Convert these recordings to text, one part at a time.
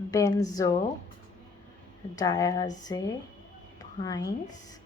benzodiazepines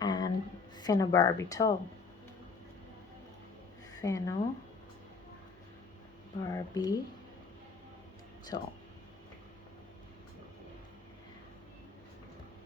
and phenobarbital.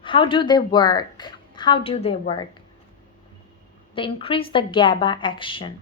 How do they work? They increase the GABA action.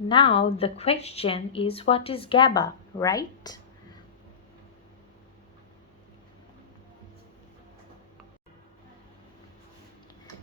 Now the question is, what is GABA, right?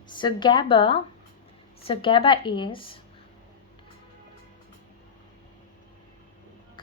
So GABA is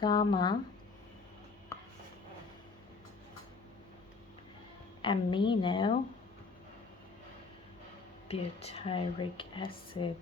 gamma amino butyric acid.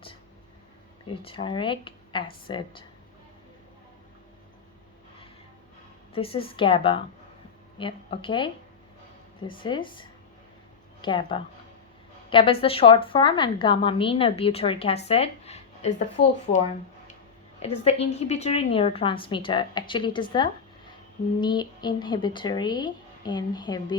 This is GABA. Yeah, okay. This is GABA. GABA is the short form and gamma aminobutyric acid is the full form. It is the inhibitory neurotransmitter. Actually, it is the inhibitory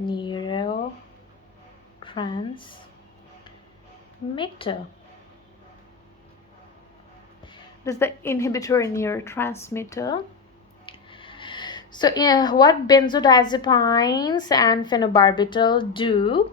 neurotransmitter. This is the inhibitory neurotransmitter. So what benzodiazepines and phenobarbital do,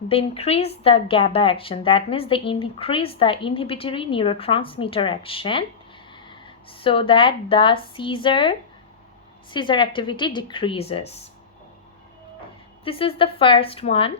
they increase the GABA action. That means they increase the inhibitory neurotransmitter action so that the seizure activity decreases. This is the first one.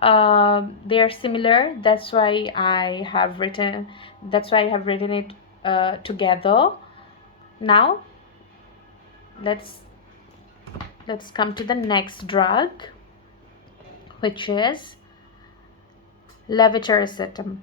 They are similar. That's why I have written it together. Now let's come to the next drug, which is levetiracetam,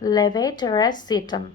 levetiracetam.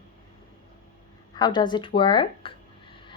How does it work?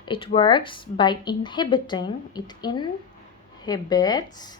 It works by inhibiting. It inhibits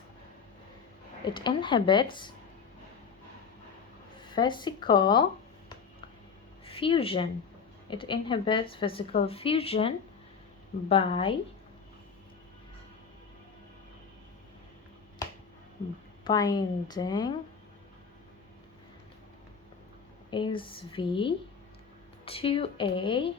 vesicle fusion. It inhibits vesicle fusion by binding SV2A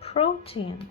protein.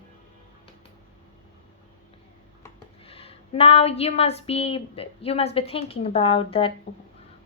Now you must be thinking about that.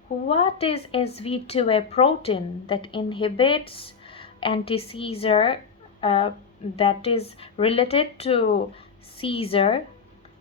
What is SV2A protein that inhibits antiseizure, that is related to seizure?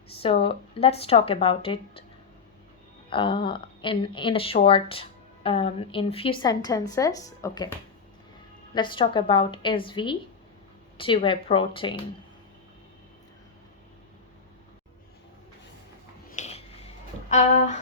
So let's talk about it in a short, in few sentences. Okay, let's talk about SV2A protein. Now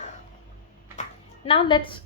let's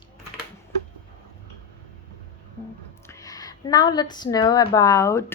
know about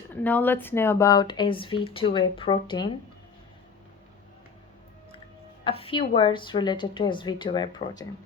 SV2A protein. A few words related to SV2A protein.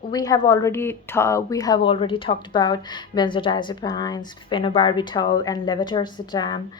We have already talked about benzodiazepines, phenobarbital, and levetiracetam.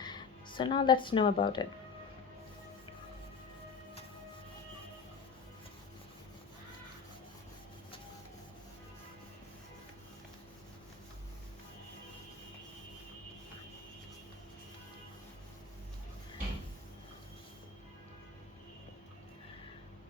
So now let's know about it.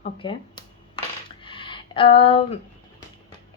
Okay.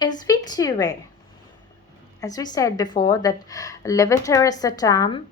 SV2A, as we said before, that levetiracetam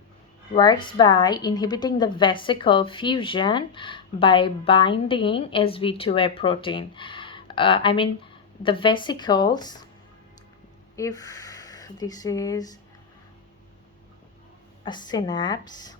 works by inhibiting the vesicle fusion by binding SV2A protein. I mean, the vesicles, if this is a synapse,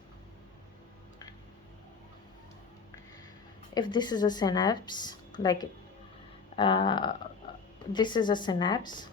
if this is a synapse, like this is a synapse,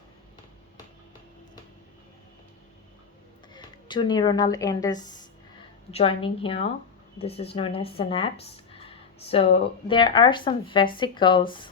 two neuronal end is joining here, this is known as synapse. So there are some vesicles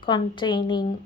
containing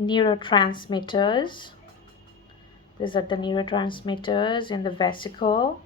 neurotransmitters. These are the neurotransmitters in the vesicle.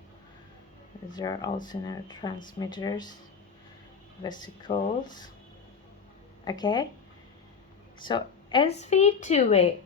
These are also neurotransmitters, vesicles. Okay, so SV2A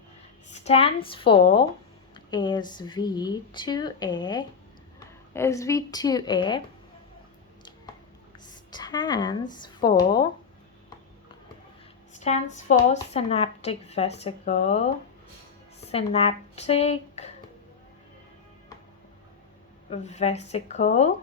stands for SV2A. SV2A stands for synaptic vesicle, synaptic vesicle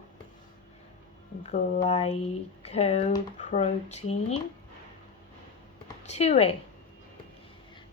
glycoprotein 2A.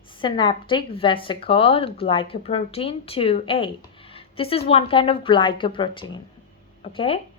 Synaptic vesicle glycoprotein 2A. This is one kind of glycoprotein. Okay,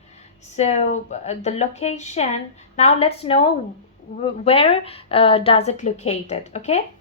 so the location, now let's know where does it located. Okay,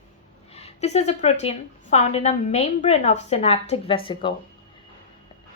this is a protein found in a membrane of synaptic vesicle.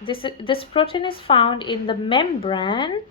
This protein is found in the membrane.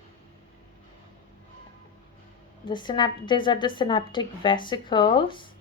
These are the synaptic vesicles.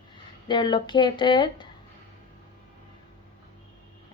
They're located,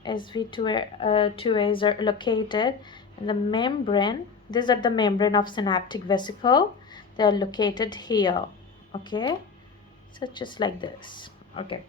SV2As are located in the membrane. These are the membrane of synaptic vesicle. They are located here. Okay, so just like this. Okay,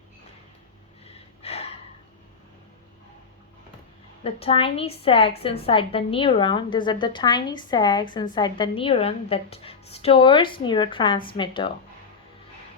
the tiny sacs inside the neuron, these are the tiny sacs inside the neuron that stores neurotransmitter.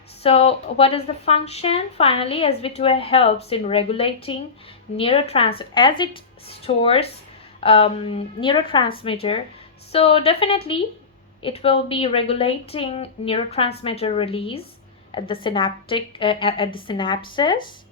So what is the function? Finally, SV2A helps in regulating neurotransmitter as it stores neurotransmitter. So definitely it will be regulating neurotransmitter release at the synapses.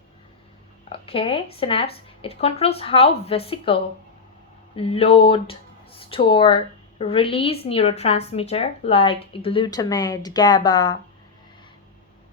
Okay, synapse. It controls how vesicle load, store, release neurotransmitter like glutamate, GABA.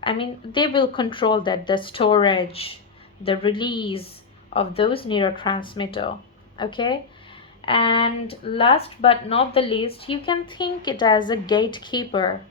I mean, they will control that, the storage, the release of those neurotransmitter. Okay, and last but not the least, you can think it as a gatekeeper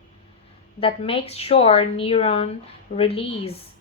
that makes sure neuron release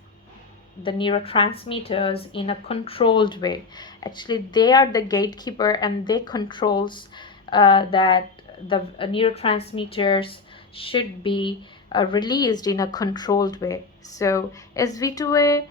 the neurotransmitters in a controlled way. Actually, they are the gatekeeper and they controls that the neurotransmitters should be released in a controlled way. So SV2A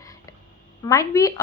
might be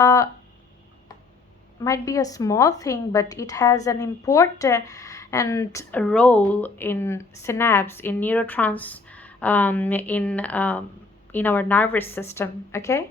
a small thing, but it has an important role in synapse, in neurotrans, in our nervous system. Okay,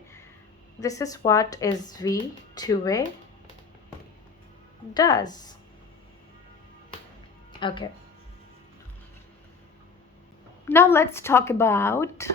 this is what SV2A does. Okay, now let's talk about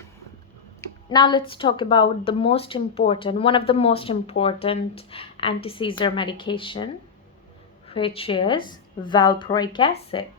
the most important, one of the most important anti-seizure medication, which is valproic acid.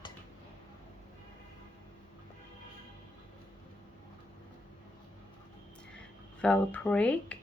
Valproic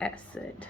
acid,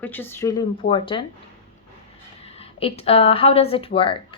which is really important. It how does it work?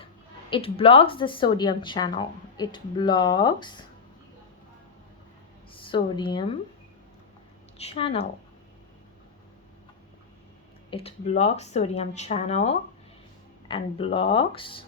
It blocks the sodium channel. It blocks sodium channel. It blocks sodium channel and blocks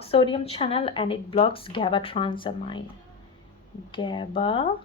sodium channel and it blocks GABA transamine. GABA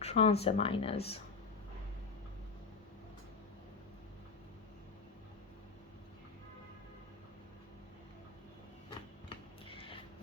transaminase.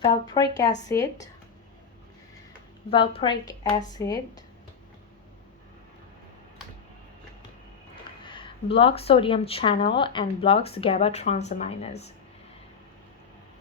Valproic acid blocks sodium channel and blocks GABA transaminase.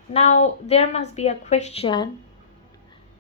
Now there must be a question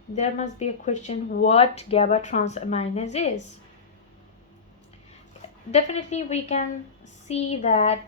what GABA transaminase is. Definitely we can see that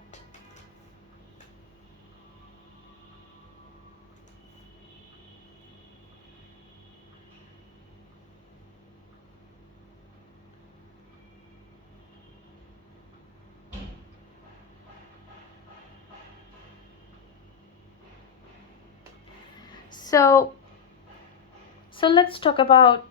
So let's talk about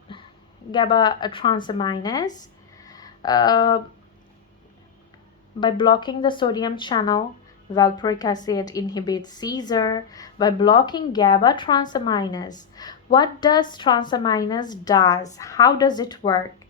GABA transaminase. Uh, by blocking the sodium channel, valproic acid inhibits seizure. By blocking GABA transaminase, what does transaminase does? How does it work?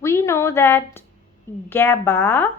We know that GABA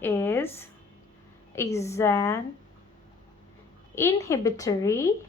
is an inhibitory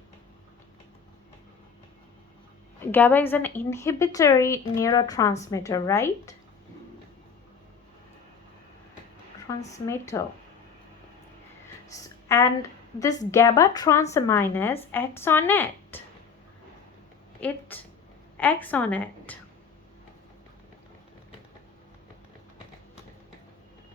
neurotransmitter, right? Transmitter. And this GABA transaminase acts on it. It acts on it.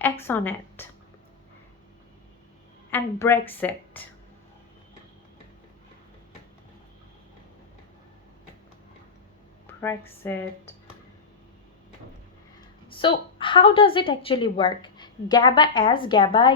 Acts on it and breaks it. Breaks it. So how does it actually work? GABA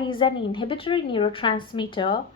is an inhibitory neurotransmitter,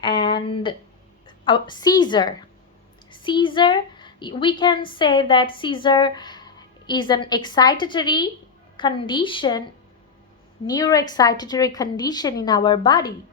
and seizure, we can say that seizure is an excitatory condition, neuroexcitatory condition in our body.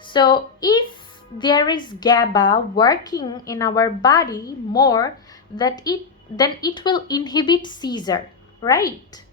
So if there is GABA working in our body more, then it will inhibit seizure, right?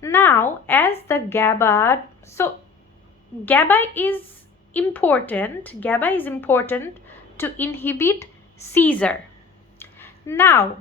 Now, as the GABA, so GABA is important to inhibit seizure. Now,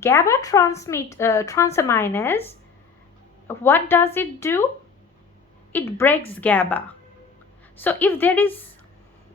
GABA transaminase, what does it do? It breaks GABA. So if there is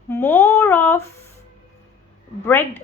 more of breakdown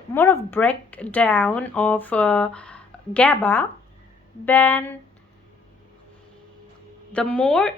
of GABA, then the more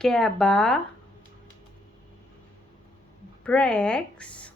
GABA breaks,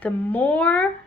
the more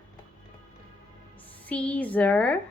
seizure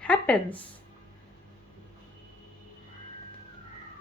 happens,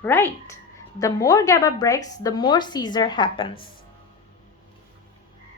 right? The more GABA breaks, the more seizure happens.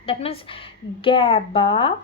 That means GABA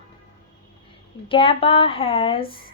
has,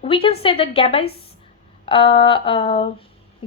we can say that GABA is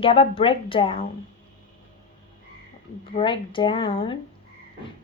GABA breakdown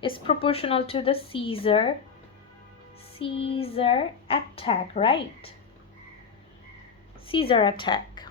is proportional to the seizure attack, right? Seizure attack.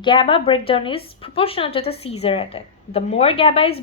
GABA breakdown is proportional to the seizure attack. The more GABA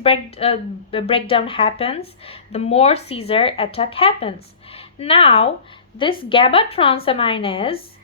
breakdown happens, the more seizure attack happens. Now, this GABA transaminase,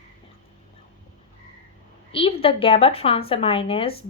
if the GABA transaminase,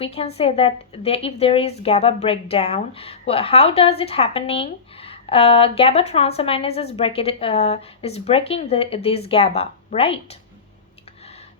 we can say that if there is GABA breakdown, how does it happening? GABA transaminase is breaking this GABA, right?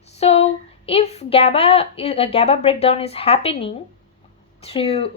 So if GABA breakdown is happening through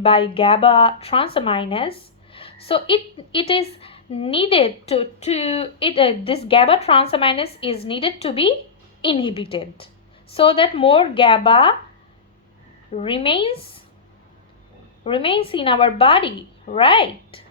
by GABA transaminase, so it is needed this GABA transaminase is needed to be inhibited, so that more GABA remains in our body, right?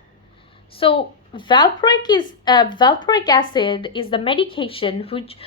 So valproic acid is the medication which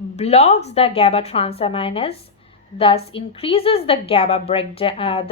blocks the GABA transaminase, thus increases the GABA breakdown,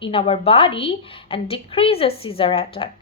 in our body and decreases seizure attack.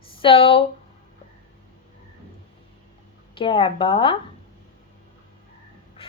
So GABA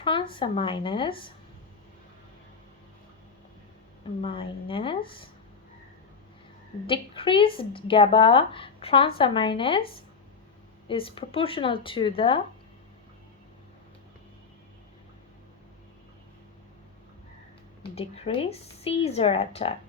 transaminase decreased GABA transaminase is proportional to the decreased seizure attack.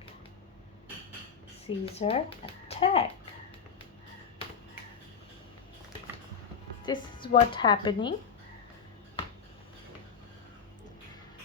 This is what's happening.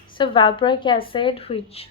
So valproic acid, which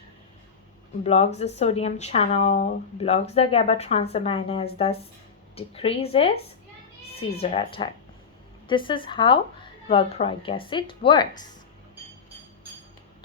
blocks the sodium channel, blocks the GABA transaminase, thus decreases seizure attack. This is how valproic acid works.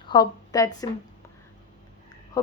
Hope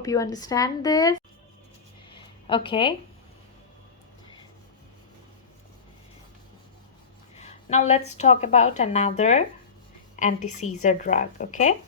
you understand this. Okay. Now let's talk about another anti-seizure drug, okay?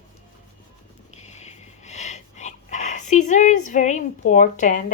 Seizure is very important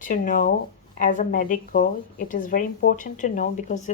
to know as a medical. It is very important to know because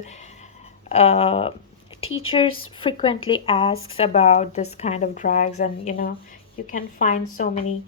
teachers frequently asks about this kind of drugs, and you can find so many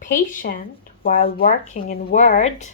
patients while working in ward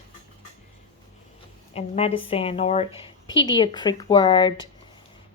in medicine or pediatric ward.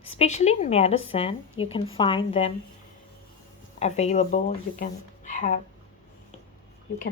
Especially in medicine, you can find them available. You can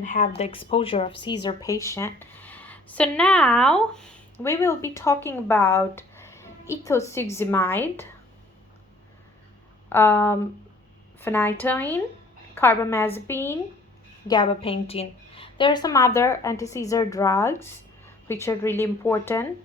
have the exposure of seizure patient. So now we will be talking about ethosuximide, phenytoin, carbamazepine, gabapentin. There are some other anti-seizure drugs which are really important.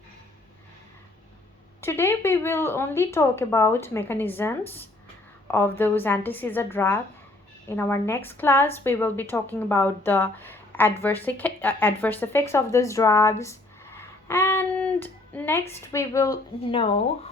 Today we will only talk about mechanisms of those anti-seizure drugs. In our next class, we will be talking about the adverse effects of those drugs, and next we will know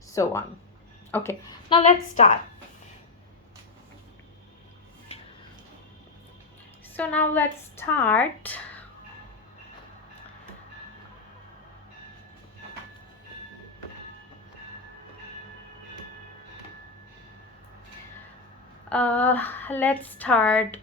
so on. Okay, now let's start. So now let's start. Let's start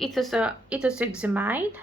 ethosuximide.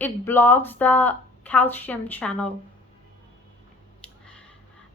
It blocks the calcium channel.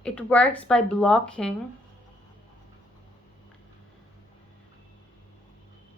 It works by blocking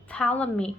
thalamic,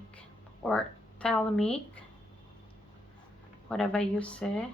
whatever you say,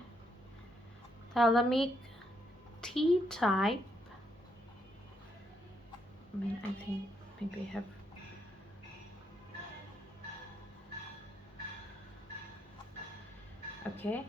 thalamic T-type. I think maybe I have okay,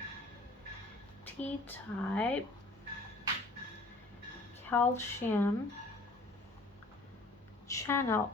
T-type calcium channel.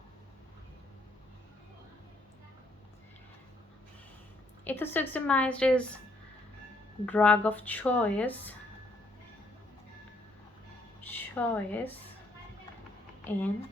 Ethosuximide is drug of choice in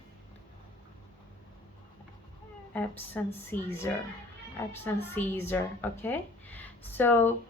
absence seizure. Okay, so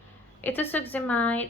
ethosuximide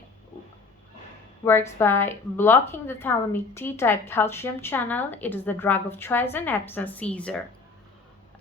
works by blocking the thalamic T-type calcium channel. It is the drug of choice in absence seizure.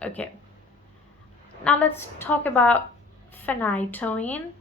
Okay, now let's talk about phenytoin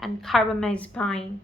and carbamazepine.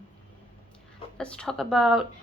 Let's talk about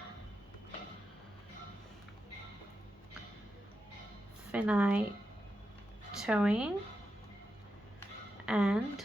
phenytoin and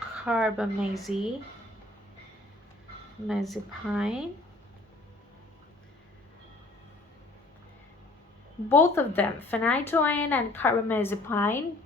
carbamazepine. Both of them, phenytoin and carbamazepine,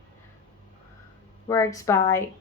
works by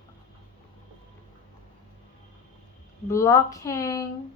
blocking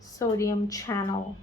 sodium channel.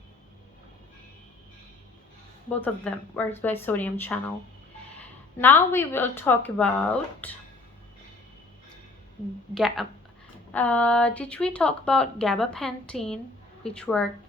Both of them works by sodium channel. Now we will talk about did we talk about gabapentin, which worked?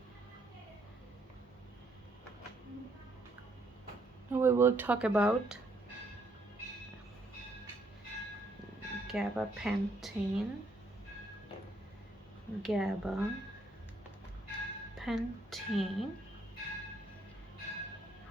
We will talk about gabapentin,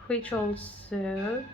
which also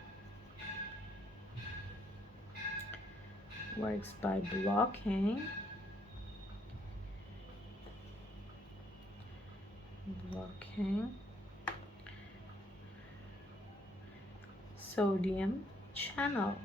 works by blocking sodium channel.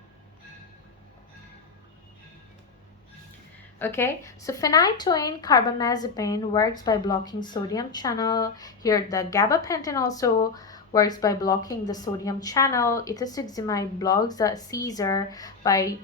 Okay, so phenytoin carbamazepine works by blocking sodium channel. Here the gabapentin also works by blocking the sodium channel. Ethosuximide blocks the seizure by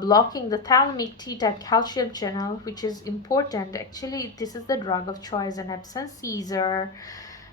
blocking the thalamic T-type calcium channel, which is important. Actually, this is the drug of choice in absence seizure.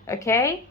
Okay.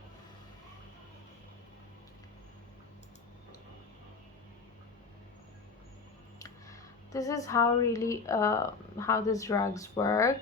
This is how really how these drugs work.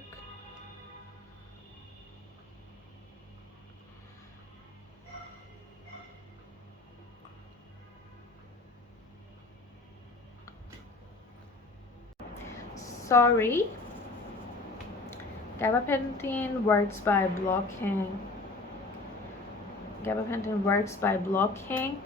Sorry. Gabapentin works by blocking. Gabapentin works by blocking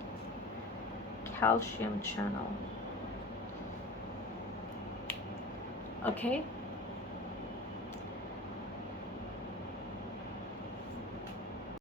calcium channel. Okay.